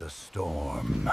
The storm.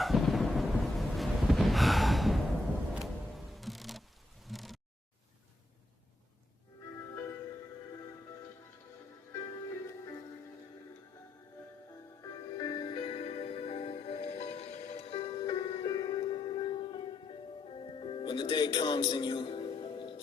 When the day comes and you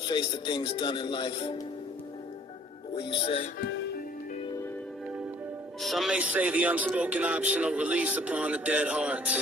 face the things done in life, what will you say? Some may say the unspoken optional release upon the dead hearts,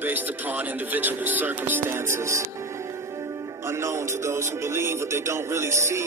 based upon individual circumstances, unknown to those who believe what they don't really see,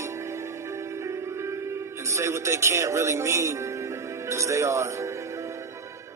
and say what they can't really mean, because they are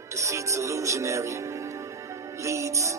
deceit's illusionary, leads.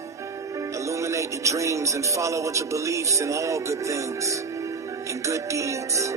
Illuminate your dreams and follow what your beliefs in all good things and good deeds.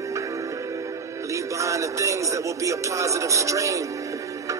Leave behind the things that will be a positive stream,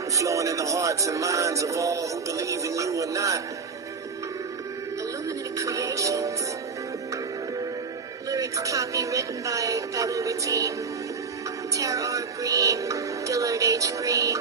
flowing in the hearts and minds of all who believe in you or not. Illuminated Creations. Lyrics copy written by Babel Redeem, Tara R. Green, Dillard H. Green.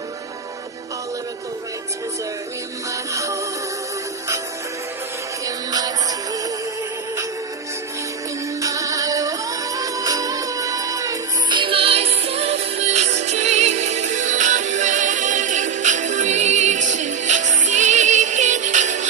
All lyrical rights reserved. In my heart, in my tears, in my words, in my selfless dream, I'm ready, reaching, seeking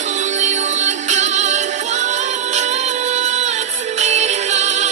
only what God wants me to know.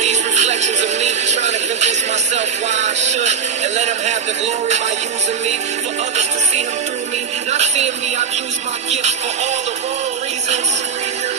These reflections of me trying to convince myself why I should, and let him have the glory by using me for others to see him through me. Not seeing me, I've used my gifts for all the wrong reasons.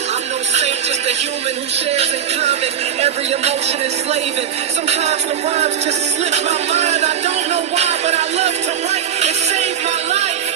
I'm no saint, just a human who shares in common every emotion enslaving. Sometimes the rhymes just slip my mind. I don't know why, but I love to write. It saved my life.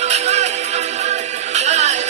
God,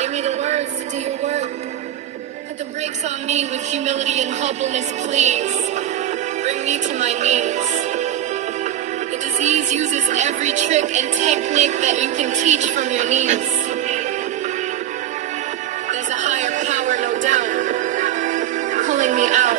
give me the words to do your work. Put the brakes on me with humility and humbleness, please. Bring me to my knees. The disease uses every trick and technique that you can teach from your knees. There's a higher power, no doubt, pulling me out.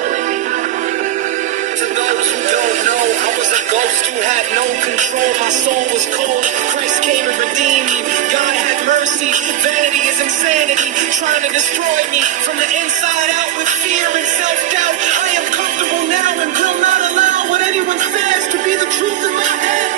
To those who don't know, I was a ghost who had no control. My soul was cold. Christ came and redeemed me. God had mercy. Vanity is insanity, trying to destroy me from the inside out with fear and self-doubt. I am comfortable now and will not allow what anyone says to be the truth in my head.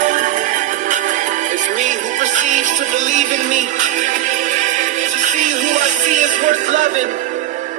It's me who proceeds to believe in me, to see who I see is worth loving.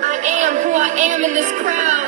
I am who I am in this crowd.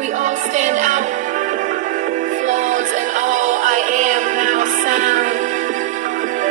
We all stand out. Flaws and all, I am now sound.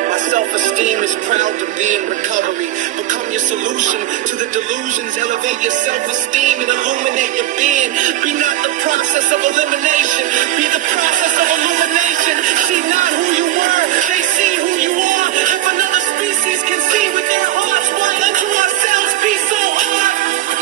My self-esteem is proud to be in recovery. Become your solution to the delusions. Elevate your self-esteem and illuminate your being. Be not the process of elimination. Be the process of illumination. See not who you were, they see who you are. If another species can see with their hearts, why unto ourselves be so hard?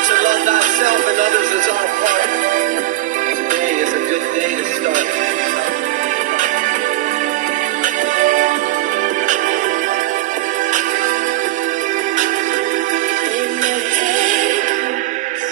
To love thyself and others is our part. Today is a good day to start. When the day comes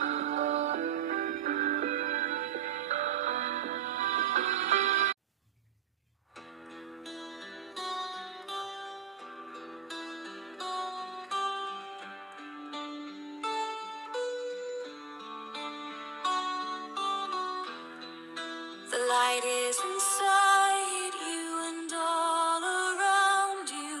light is inside you and all around you.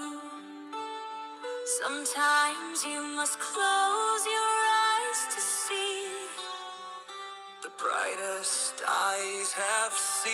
Sometimes you must close your eyes to see. The brightest eyes have seen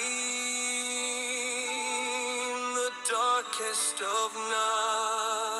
the darkest of night.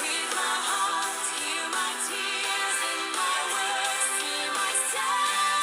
Read my heart, hear my tears in my words, hear my selfless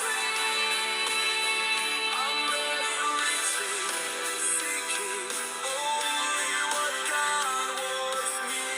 dream. I'm ready, reaching, seeking only what God wants me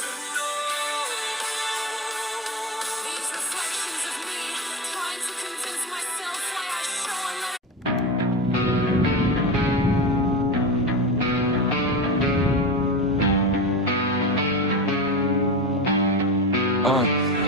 to know. These reflections of me, trying to convince myself why I show and let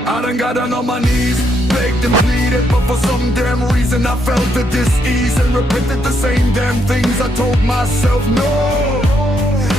I done got down on my knees, begged and pleaded, but for some damn reason I felt the dis-ease and repented the same damn things I told myself no,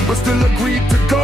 but still agreed to go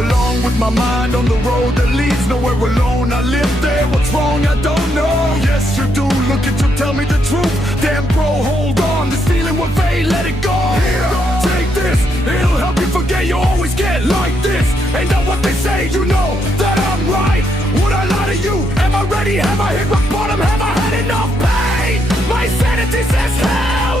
along with my mind on the road that leads nowhere alone. I live there, what's wrong I don't know. Yes you do, look at you, tell me the truth. Damn bro, hold on, this feeling will fade, let it go. Here, take this, it'll help you forget you always get like this. Ain't that what they say, you know that I'm right. Would I lie to you? Am I ready? Have I hit rock bottom? Have I had enough pain? My sanity says hell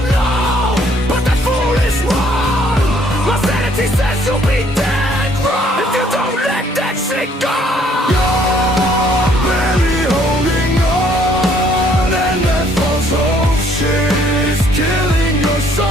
no, but that fool is wrong. My sanity says you'll be dead wrong if you don't let that shit go. You're barely holding on, and that false hope shit is killing your soul.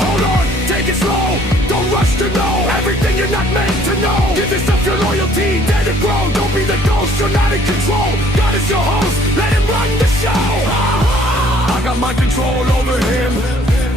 Hold on, take it slow, don't rush to know everything you're not meant to know. Give yourself your loyalty, dare to grow. Don't be the ghost, you're not in control. God is your host, let him run the show. I got my control over him.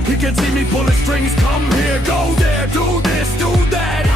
He can see me pulling strings. Come here, go there, do this, do that.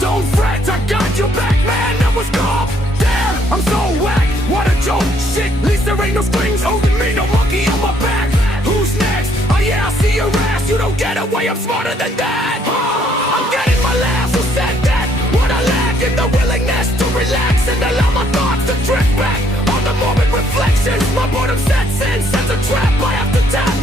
Don't fret, I got your back, man. That was golf. Damn, I'm so whack. What a joke, shit. At least there ain't no strings holding me, no monkey on my back. Who's next? Oh yeah, I see your ass. You don't get away, I'm smarter than that. I'm getting my laughs. Who said that? What I lack in the willingness to relax and allow my thoughts to drift back on the morbid reflections. My boredom sets in, sets a trap. I have to tap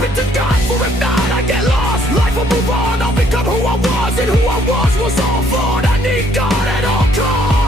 into God, for if not, I get lost. Life will move on, I'll become who I was, and who I was all flawed. I need God at all costs.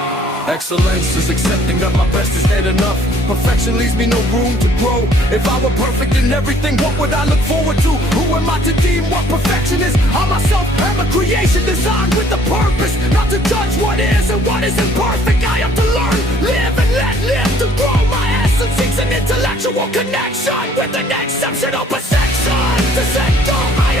Excellence is accepting that my best is not enough. Perfection leaves me no room to grow. If I were perfect in everything, what would I look forward to? Who am I to deem what perfection is? I myself am a creation designed with a purpose, not to judge what is and what isn't perfect. I have to learn, live and let live. To grow my essence seeks an intellectual connection with an exceptional perception. To set go my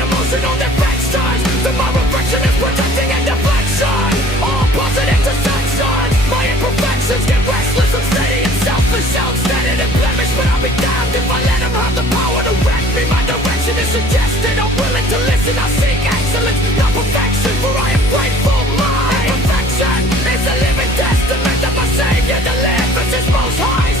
emotional defections. Then my reflection is protecting and deflection. All positive deception. My imperfections get restless, unsteady and selfish, outstanding and blemished. But I'll be damned if I let him have the power to wreck me. My direction is suggested, I'm willing to listen. I seek excellence, not perfection, for I am grateful. My imperfection is a living testament that my Savior delivers. His most high's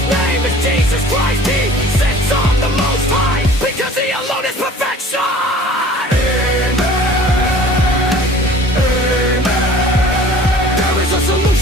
name is Jesus Christ. He sits on the most high, because he alone is perfection.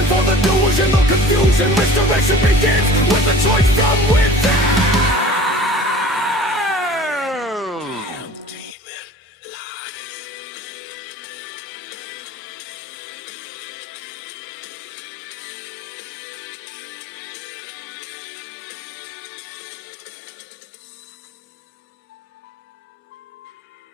For the delusion, no confusion, restoration begins with a choice from within.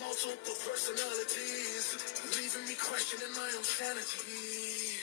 Multiple personalities, leaving me questioning my own sanity.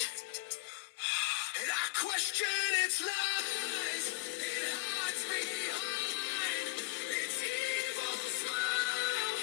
And I question its lies. It hides behind its evil smile,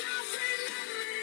laughing at me.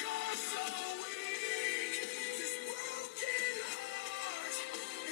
You're so weak. This broken heart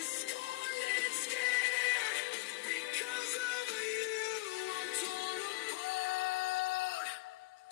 is scorned and scared. Because of you, I'm torn apart.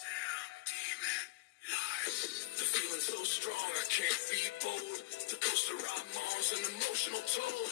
Damn demon lies. The feeling so strong, I can't be bold. The coaster I'm on's an emotional toll.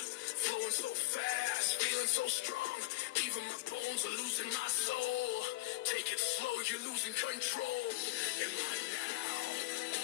Flowing so fast, feeling so strong. Even my bones are losing my soul. Take it slow, you're losing control. And right now,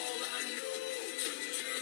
all I know to do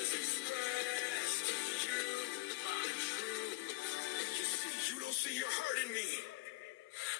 is express to you my truth. You see, you don't see you're hurting me.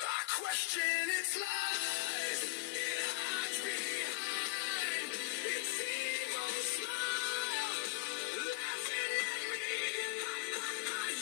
I question its lies. It hides behind its evil smile, laughing at me.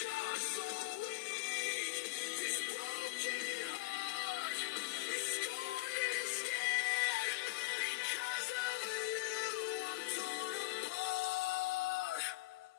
You're so weak. This broken heart is scorned and scared. Because of you, I'm torn apart.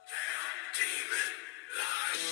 Damn demon lies.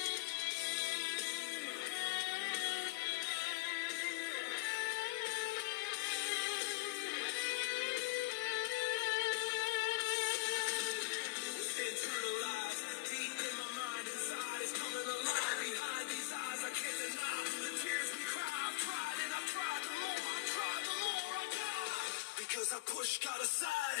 Internalized, deep in my mind, inside is coming alive. Behind these eyes, I can't deny the tears we cry. I've tried and I've tried. The more I try, the more I die. Because I pushed God aside.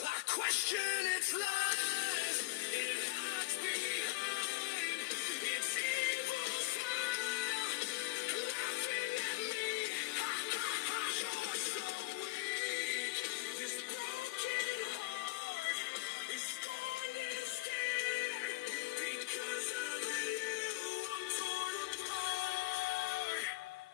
I question its lies. It